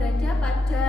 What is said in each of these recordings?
berada pada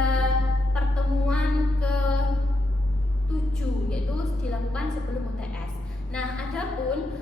pertemuan ke-7, yaitu dilakukan sebelum UTS. Nah, adapun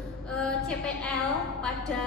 CPL pada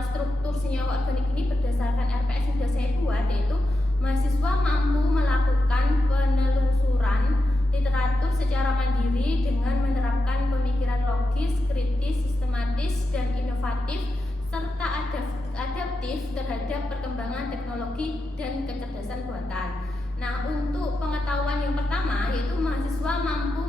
struktur senyawa organik ini berdasarkan RPS yang sudah saya buat, yaitu mahasiswa mampu melakukan penelusuran literatur secara mandiri dengan menerapkan pemikiran logis, kritis, sistematis, dan inovatif serta adaptif terhadap perkembangan teknologi dan kecerdasan buatan. Nah, untuk pengetahuan yang pertama, yaitu mahasiswa mampu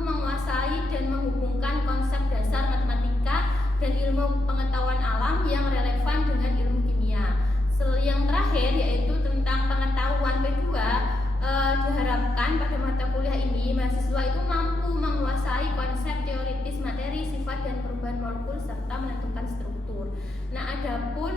menguasai dan menghubungkan konsep dasar matematika dan ilmu pengetahuan alam yang relevan dengan ilmu kimia. Yang terakhir yaitu tentang pengetahuan kedua, diharapkan pada mata kuliah ini mahasiswa itu mampu menguasai konsep teoritis materi, sifat, dan perubahan molekul serta menentukan struktur. Nah, adapun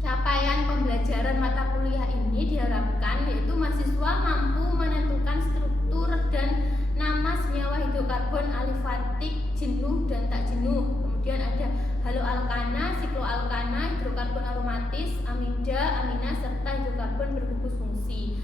capaian pembelajaran mata kuliah ini diharapkan yaitu mahasiswa mampu menentukan struktur dan nama senyawa hidrokarbon alifatik jenuh dan tak jenuh. Kemudian ada haloalkana, sikloalkana, hidrokarbon aromatis, amida, amina, serta hidrokarbon bergugus fungsi.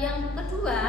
Yang kedua,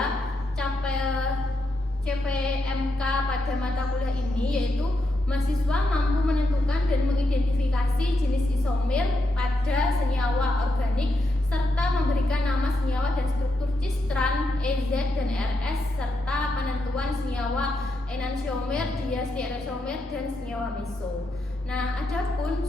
CPMK pada mata kuliah ini yaitu mahasiswa mampu menentukan dan mengidentifikasi jenis isomer pada senyawa organik serta memberikan nama senyawa dan struktur cistran, EZ dan RS serta penentuan senyawa enantiomer, diastereosomer, dan senyawa meso. Nah, adapun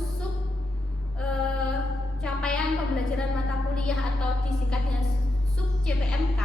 capaian pembelajaran mata kuliah atau disingkat dengan sub CPMK,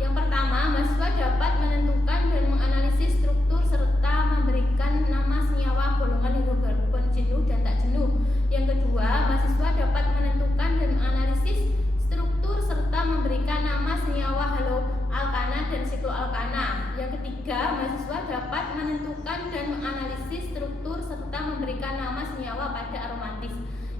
yang pertama, mahasiswa dapat menentukan dan menganalisis struktur serta memberikan nama senyawa golongan hidrokarbon jenuh dan tak jenuh. Yang kedua, mahasiswa dapat menentukan dan menganalisis struktur serta memberikan nama senyawa haloalkana dan sikloalkana. Yang ketiga, mahasiswa dapat menentukan dan menganalisis struktur serta memberikan nama senyawa pada aromatis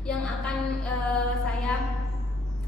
yang akan saya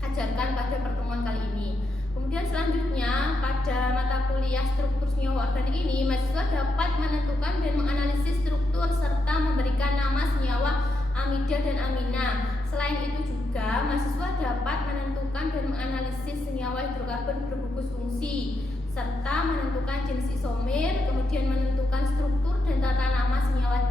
ajarkan pada pertemuan kali ini. Kemudian selanjutnya pada mata kuliah struktur senyawa organik ini, mahasiswa dapat menentukan dan menganalisis struktur serta memberikan nama senyawa amida dan amina. Selain itu juga mahasiswa dapat menentukan dan menganalisis senyawa hidrokarbon bergugus fungsi serta menentukan jenis isomer, kemudian menentukan struktur dan tata nama senyawa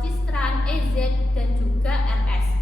cistran, EZ dan juga RS.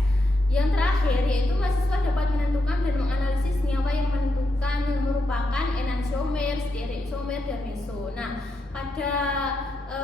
Yang terakhir yaitu mahasiswa dapat menentukan dan menganalisis senyawa yang menentukan yang merupakan enantiomer, stereoisomer, dan meso. Nah, pada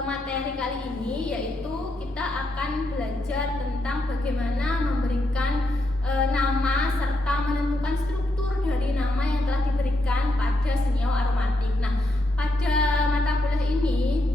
materi kali ini yaitu kita akan belajar tentang bagaimana memberikan nama serta menentukan struktur dari nama yang telah diberikan pada senyawa aromatik. Nah, pada mata kuliah ini,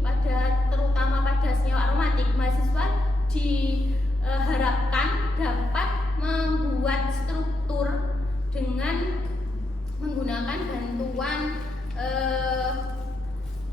terutama pada senyawa aromatik, mahasiswa diharapkan dapat membuat struktur dengan menggunakan bantuan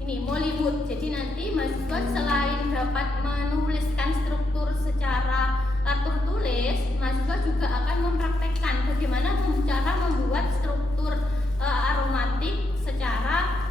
Mollywood. Jadi nanti mahasiswa selain dapat menuliskan struktur secara atur tulis, mahasiswa juga akan mempraktekkan bagaimana cara membuat struktur aromatik secara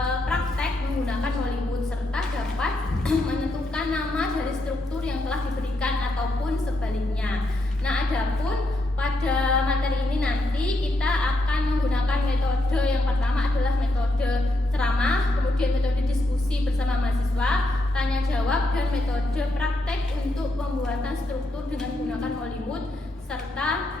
praktek menggunakan Mollywood serta dapat menentukan nama dari struktur yang telah diberikan ataupun sebaliknya. Nah, adapun pada materi ini nanti kita akan menggunakan metode yang pertama adalah metode ceramah, kemudian metode diskusi bersama mahasiswa, tanya jawab, dan metode praktek untuk pembuatan struktur dengan menggunakan Mollywood serta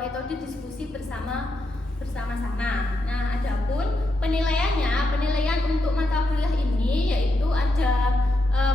metode diskusi bersama-sama. Nah, adapun penilaian untuk mata kuliah ini yaitu ada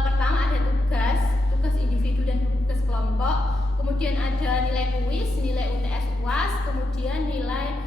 pertama ada tugas individu dan tugas kelompok, kemudian ada nilai kuis, nilai UTS UAS, kemudian nilai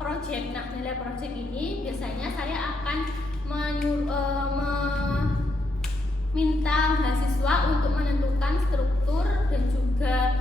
project. Nah, nilai project ini biasanya saya akan minta mahasiswa untuk menentukan struktur dan juga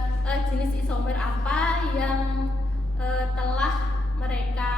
jenis isomer apa yang telah mereka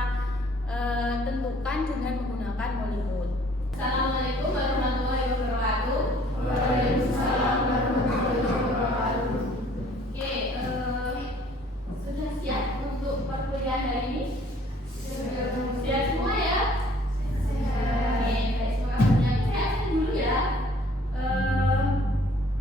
tentukan dengan menggunakan Mollywood. Assalamualaikum warahmatullahi wabarakatuh. Waalaikumsalam warahmatullahi wabarakatuh. Oke, sudah siap untuk perkuliahan hari ini? Siap semua ya? Oke, baik, semoga berjalan. Saya absen dulu ya.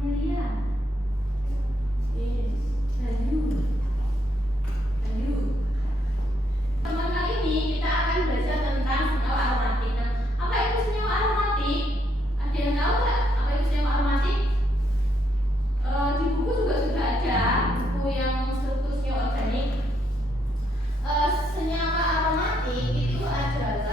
Melia. Oke,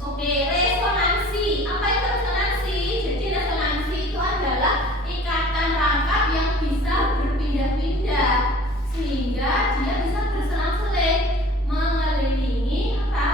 Oke, resonansi. Apa itu resonansi? Jadi resonansi itu adalah ikatan rangkap yang bisa berpindah-pindah sehingga dia bisa berselang-seling mengelilingi apa?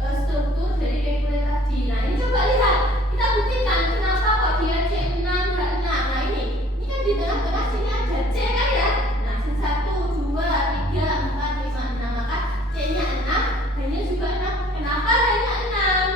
Struktur dari kekulen tadi. Nah, ini coba lihat. Kita buktikan kenapa kok dia C6 dan 6. Nah, ini kan di tengah-tengah sini ada C kan ya? Nah, 1, 2, 3, 4, 5, 6. Maka C-nya 6, hanya juga 6. Kenapa hanya 6?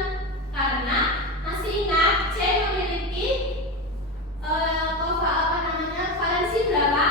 Karena masih ingat C memiliki valensi berapa?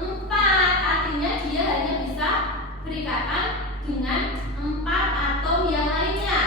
4. Artinya dia hanya bisa berikatan dengan 4 atom yang lainnya.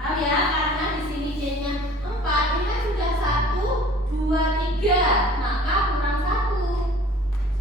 Tahu ya? Karena di sini C-nya 4, ini kan sudah 1, 2, 3. Maka kurang 1.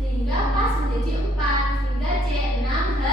Sehingga pas menjadi 4. Sehingga C6H.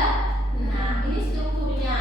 Nah, ini strukturnya.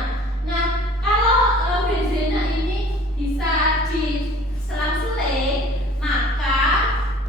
Nah, kalau benzena ini bisa diselang-seling, maka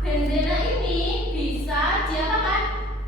benzena ini bisa diapakan?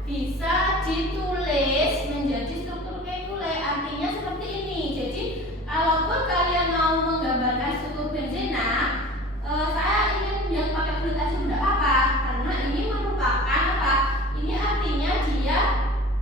Bisa ditulis menjadi struktur kekule. Artinya seperti ini. Jadi, kalaupun kalian mau menggambarkan struktur benzena, saya ingin yang pakai kulit aja tidak apa-apa, karena ini merupakan apa? Ini artinya dia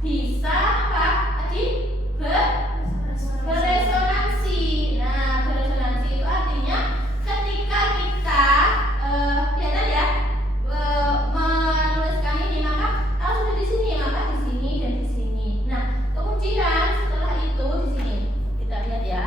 bisa apa? Tadi beresonansi. Nah, beresonansi itu artinya ketika kita kelihatan ya menuliskan ini, maka kalau sudah di sini, maka di sini dan di sini. Nah, kemudian setelah itu di sini kita lihat ya.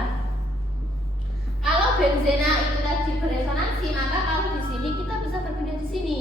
Kalau benzena itu tadi beresonansi, maka kalau di sini kita bisa berpindah di sini.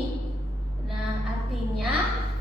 Nah, artinya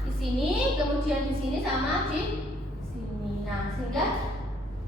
di sini, kemudian di sini sama di sini. Nah, sehingga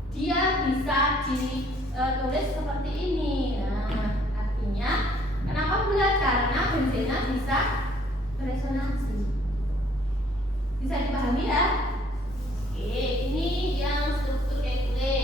dia bisa ditulis seperti ini. Nah, artinya kenapa bulat? Karena benzena bisa beresonansi. Bisa dipahami ya? Oke, ini yang struktur kekule.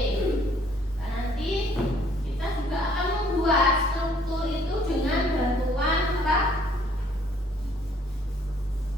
Nah, nanti kita juga akan membuat struktur itu dengan bantuan apa?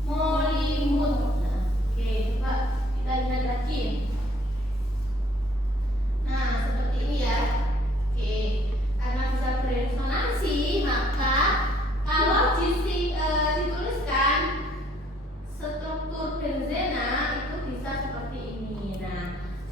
Molimut. Nah, oke, coba kita lihat lagi. Nah, seperti ini ya. Oke, karena bisa beresonansi, maka kalau dituliskan struktur benzena itu bisa seperti ini. Nah,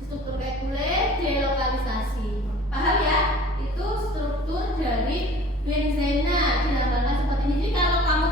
struktur kekule delokalisasi. Paham ya? Itu struktur dari benzena digambarkan seperti ini. Jadi kalau kamu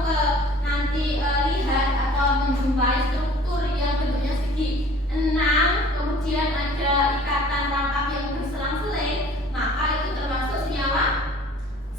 nanti lihat atau menjumpai struktur yang bentuknya segi 6, kemudian ada ikatan rangkap yang berselang-seling, maka itu termasuk senyawa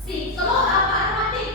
siklo apa aromatik?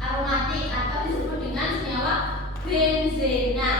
Aromatik atau disebut dengan senyawa benzena.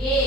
Oke,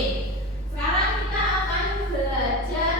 sekarang kita akan belajar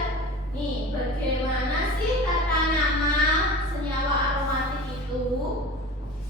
nih bagaimana sih tata nama senyawa aromatik itu.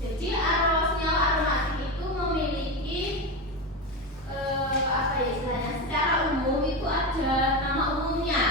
Jadi senyawa aromatik itu memiliki apa ya istilahnya? Secara umum itu ada nama umumnya.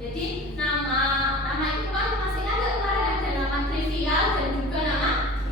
Jadi nama itu kan masih ada kemarin ada nama trivial dan juga nama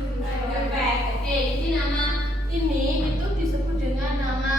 perfect. Oke, jadi nama ini itu disebut dengan nama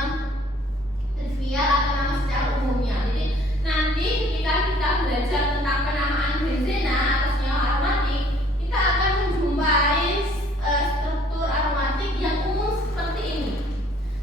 trivial atau nama secara umumnya. Jadi nanti ketika kita belajar tentang penamaan benzena atau senyawa aromatik, kita akan menjumpai struktur aromatik yang umum seperti ini.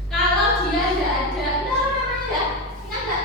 Kalau dia tidak ada, namanya ya, ingat nggak?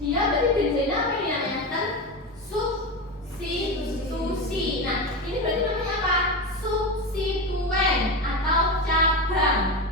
Dia berarti benzena apa ini namanya? Substitusi. Nah, ini berarti namanya apa? Substituen atau cabang.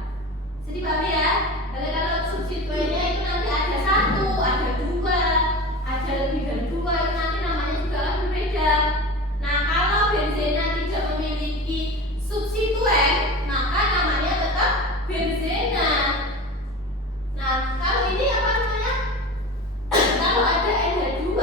Jadi paham ya? Kalau substituennya itu nanti ada 1, ada 2, ada lebih dari 2, itu nanti namanya juga akan berbeda. Nah, kalau benzena tidak memiliki substituen, maka namanya tetap benzena. Nah, kalau ini apa namanya? Kalau ada NH2,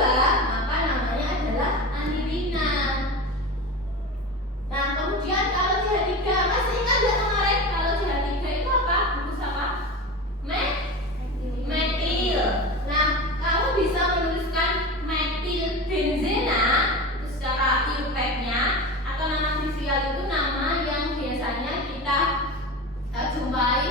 maka namanya adalah anhidrida.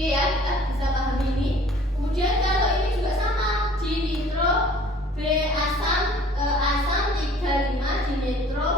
Oke ya, kita bisa pahami ini. Kemudian kalau ini juga sama, dinitro asam 35 dinitro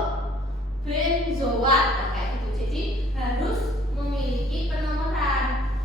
benzoat, kayak gitu. Jadi harus memiliki penomoran.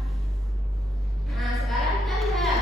Nah, sekarang kita lihat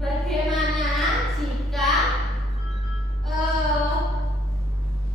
bagaimana jika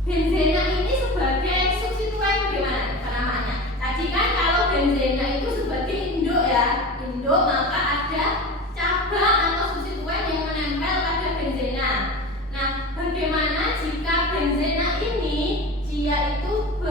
benzena ini sebagai substituen, bagaimana penamaannya? Tadi kan kalau benzena itu sebagai induk ya, induk, maka ada cabang atau substituen yang menempel pada benzena. Nah, bagaimana jika benzena ini dia itu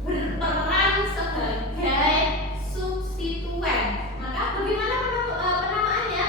berperan sebagai substituen? Maka bagaimana penamaannya?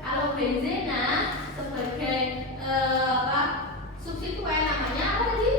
Kalau benzena sebagai substituen, namanya apa tadi?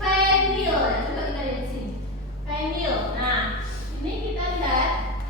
Fenil. Nah, coba kita lihat di sini. Fenil. Nah, ini kita lihat.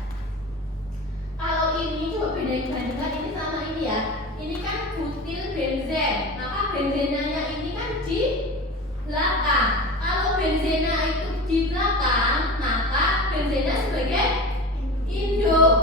Kalau ini coba bandingkan ini sama ini ya. Ini kan butil benzen. Maka benzenanya ini kan di belakang. Kalau benzena itu di belakang, maka benzena sebagai induk.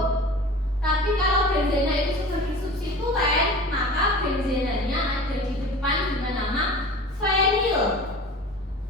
Tapi kalau benzena itu sebagai substituen, maka benzenanya ada di depan dengan nama fenil.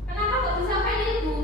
Kenapa kok bisa fenil, Bu?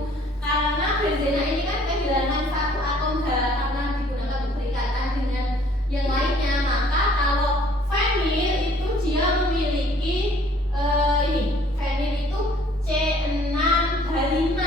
Karena benzena ini kan kehilangan satu atom H karena digunakan untuk berikatan dengan yang lainnya. Maka kalau fenil itu dia memiliki ini, fenil itu C6H5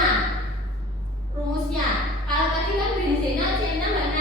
rumusnya. Kalau tadi kan benzena C6H6.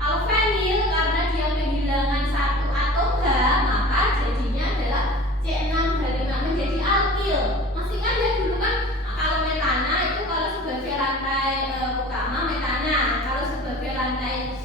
Kalau fenil karena dia kehilangan satu atom H, maka jadinya adalah C6H5 menjadi alkil. Masih kan ya dulu kan kalau metana itu kalau sebagai rantai utama metana, kalau sebagai rantai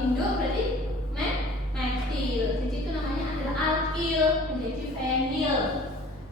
induk berarti metil. Jadi itu namanya adalah alkil menjadi fenil.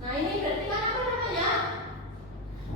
Nah, ini berarti kan apa namanya?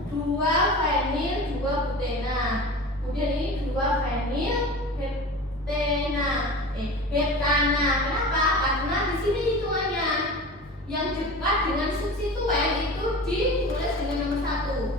2 fenil 2 butena. Kemudian ini 2 fenil betana. Kenapa? Karena di sini hitungannya yang dekat dengan substituen itu ditulis dengan nomor 1.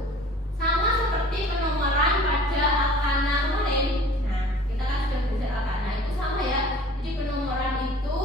Sama seperti penomoran pada alkana kemarin. Nah, kita kan sudah belajar alkana itu sama ya. Jadi penomoran itu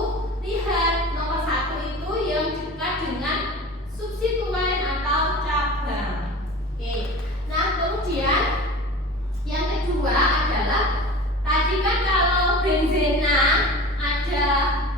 lihat nomor 1 itu yang dekat dengan substituen atau cabang. Oke. Nah, kemudian yang kedua adalah tadi kan kalau benzena ada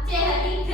CH3,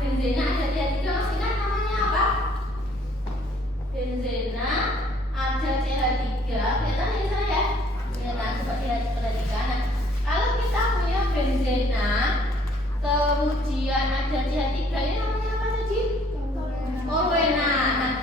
benzena ada CH3, masih ingat namanya apa? Benzena ada CH3, kelihatan ya saya? Ya, nah, coba lihat perhatikan. Nah, kalau kita punya benzena, kemudian ada CH3, ini namanya apa tadi? Toluena. Nah,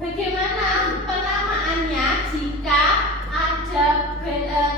bagaimana penamaannya jika ada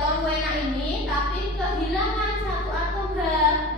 toluena ini tapi kehilangan satu atom H?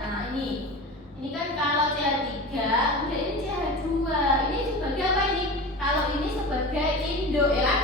Nah, ini kan kalau CH3, kemudian ini CH2. Ini sebagai apa ini? Kalau ini sebagai induk ya,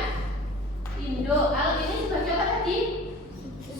induk. Kalau ini sebagai apa tadi?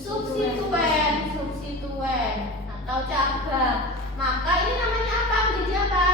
Substituen atau cabang. Maka ini namanya apa? Menjadi apa?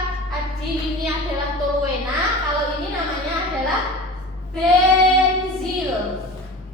Ini adalah toluena. Kalau ini namanya adalah benzil.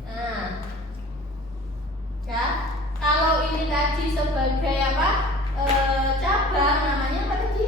Nah, ya. Kalau ini tadi sebagai apa? Cabang, namanya apa tadi?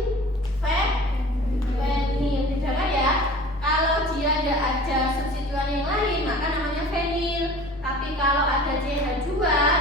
Fenil. Bedakan ya. Kalau dia tidak ada substituen yang lain, maka namanya fenil. Tapi kalau ada CH2,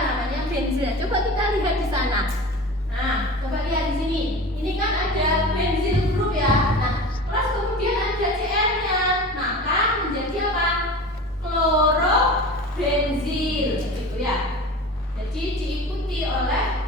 namanya benzil. Coba kita lihat di sana. Nah, coba lihat di sini. Ini kan ada benzil group ya. Nah, terus kemudian ada Cl-nya, maka menjadi apa? Klorobenzil, gitu ya. Jadi diikuti oleh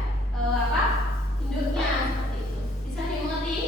induknya seperti itu. Bisa dimengerti?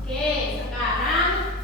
Oke, sekarang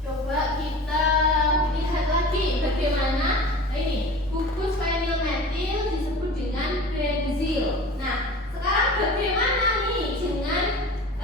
coba kita lihat lagi bagaimana ini gugus fenil metil disebut dengan benzil. Nah, sekarang bagaimana nih dengan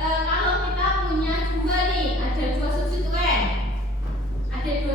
kalau kita punya dua nih, ada dua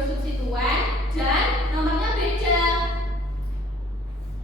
substituen dan nomornya beda.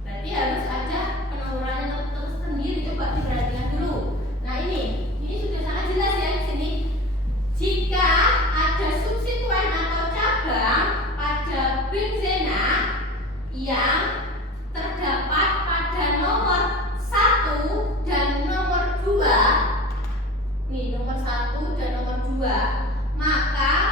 Berarti harus ada penomorannya tersendiri. Coba diperhatikan dulu. Nah, ini sudah sangat jelas ya di sini. Jika ada substituen atau cabang pada benzen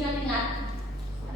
diingat-ingat.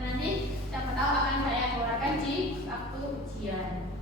Nanti siapa tahu akan saya keluarkan di waktu ujian.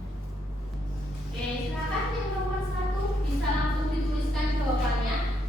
Oke, silakan yang nomor 1 bisa langsung dituliskan jawabannya.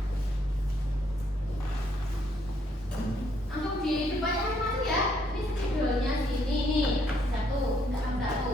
Langsung di depannya masih ya. Ini videonya sini nih. 1,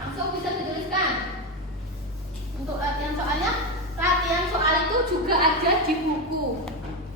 langsung bisa dituliskan. Untuk latihan soalnya, latihan soal itu juga ada di buku.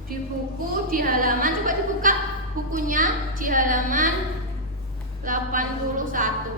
Di buku di halaman, coba dibuka bukunya di halaman 81.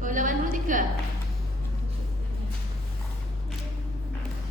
Oh, 83.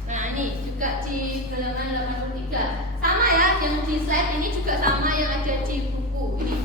Nah, ini juga di halaman 83. Sama ya, yang di slide ini juga sama yang ada di buku ini.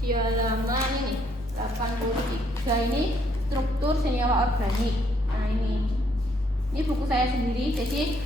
Di halaman ini 83 ini struktur senyawa organik. Nah, ini buku saya sendiri, jadi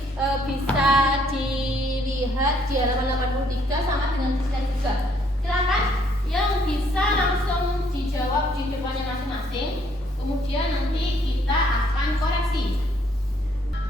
bisa dilihat di halaman 83 sama dengan di slide juga. Silakan yang bisa langsung dijawab di depannya masing-masing. Kemudian nanti kita akan koreksi.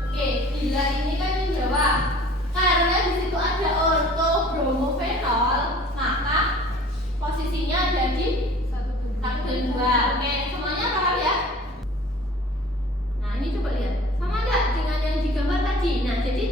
Oke, bila ini kan menjawab karena di situ ada ortobromofenol, maka posisinya ada di 1 dan 2. Oke, semuanya paham ya? Nah, ini coba lihat. Sama enggak dengan yang digambar tadi? Nah, jadi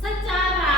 secara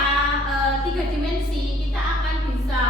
3 dimensi kita akan bisa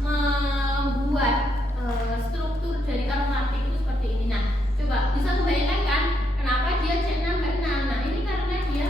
membuat struktur dari aromatik itu seperti ini. Nah, coba bisa membayangkan kan kenapa dia C6 ke 6. Nah, ini karena dia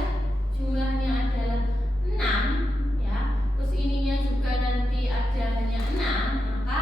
jumlahnya adalah 6 ya. Terus ininya juga nanti ada hanya 6, maka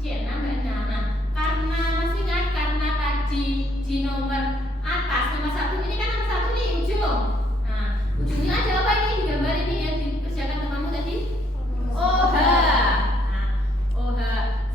C6 ke 6. Nah, karena masih ingat karena tadi di nomor atas nomor 1 ini kan nomor 1 nih ujung. Nah, ujungnya ada apa ini di gambar ini yang dikerjakan temanmu tadi? OH. Nah, OH.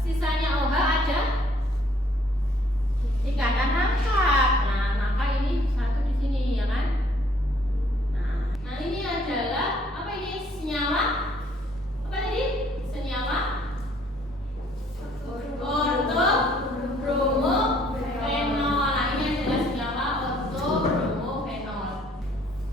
Sisanya OH ada ikatan rangkap. Nah, maka ini 1 di sini ya kan? Nah, ini adalah apa ini? Senyawa apa tadi? Senyawa ortobromofenol. Nah, ini adalah senyawa ortobromofenol.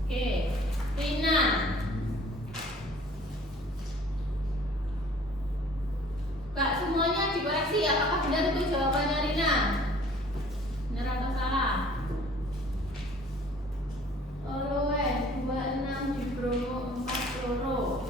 Oke, Rina. Kak, semuanya dikoreksi apakah benar itu jawabannya Rina? Benar atau salah? Toluene 26 dibromo 4 kloro.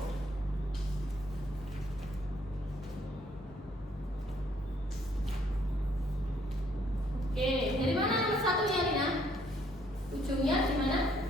Oke, dari mana nomor 1-nya Rina? Ujungnya di mana?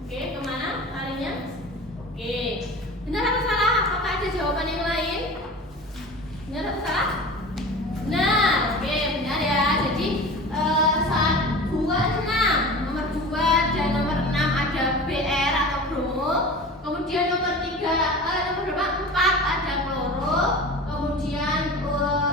Oke, kemana larinya? Oke, benar atau salah? Apakah ada jawaban yang lain? Benar atau salah? Benar. Oke, benar ya. Jadi saat 26, nomor 2 dan nomor 6 ada Br atau bromo. Kemudian nomor 3, nomor berapa? 4 ada kloro. Kemudian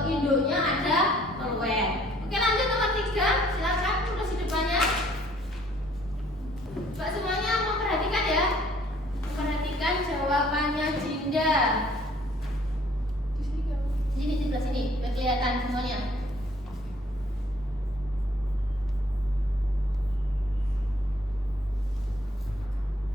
induknya ada toluene. Oke, lanjut nomor 3. Silakan tulis di depannya. Coba semuanya memperhatikan ya. Memperhatikan jawabannya Jinda. Sini sebelah sini, biar kelihatan semuanya.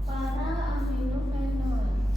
Para aminofenol.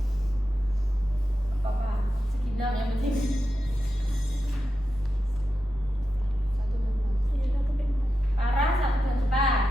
Apa-apa, segidam yang penting. 1 dan 4. Para 1 dan 4.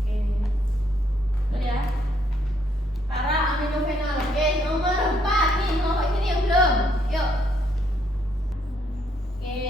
Oke. Betul ya? Para aminofenol. Oke, nomor 4 nih, nomor ini yang belum. Yuk. Oke.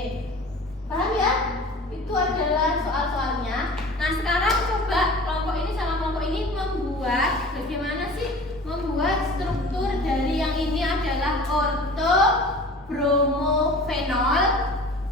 Paham ya? Itu adalah soal-soalnya. Nah, sekarang coba kelompok ini sama kelompok ini membuat bagaimana sih membuat struktur dari yang ini adalah ortobromofenol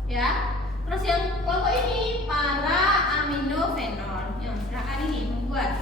ya. Terus yang kelompok ini para aminofenol. Yang silakan ini membuat.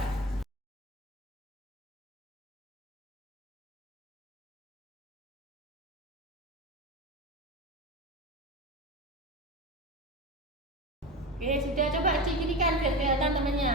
Oke, sudah coba diginikan biar kelihatan temannya.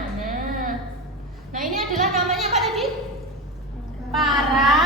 Nah ini adalah namanya apa tadi? Para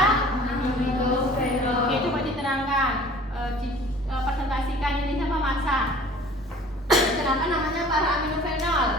aminofenol. Oke, coba diterangkan, presentasikan ini sama masa. Kenapa namanya para aminofenol?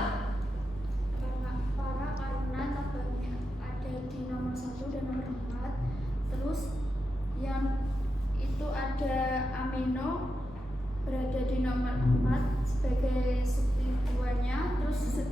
Para karena tabelnya ada di nomor 1 dan nomor 4. Terus yang itu ada amino berada di nomor 4 sebagai substituennya, terus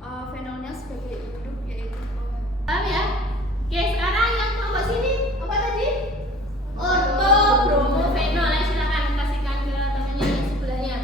fenolnya sebagai induk yaitu OH. Paham ya? Oke, sekarang yang kelompok sini apa tadi? Ortobromofenol. Ayo silakan kasihkan ke temannya yang sebelahnya.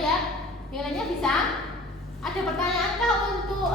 Ya, nilainya bisa. Ada pertanyaan kah untuk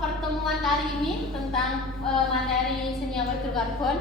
pertemuan kali ini tentang materi senyawa hidrokarbon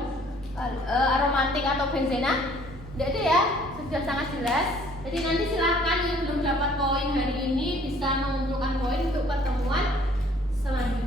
aromatik atau benzena? Tidak ada ya, sudah sangat jelas. Jadi nanti silahkan yang belum dapat poin hari ini bisa mengumpulkan poin untuk pertemuan selanjutnya.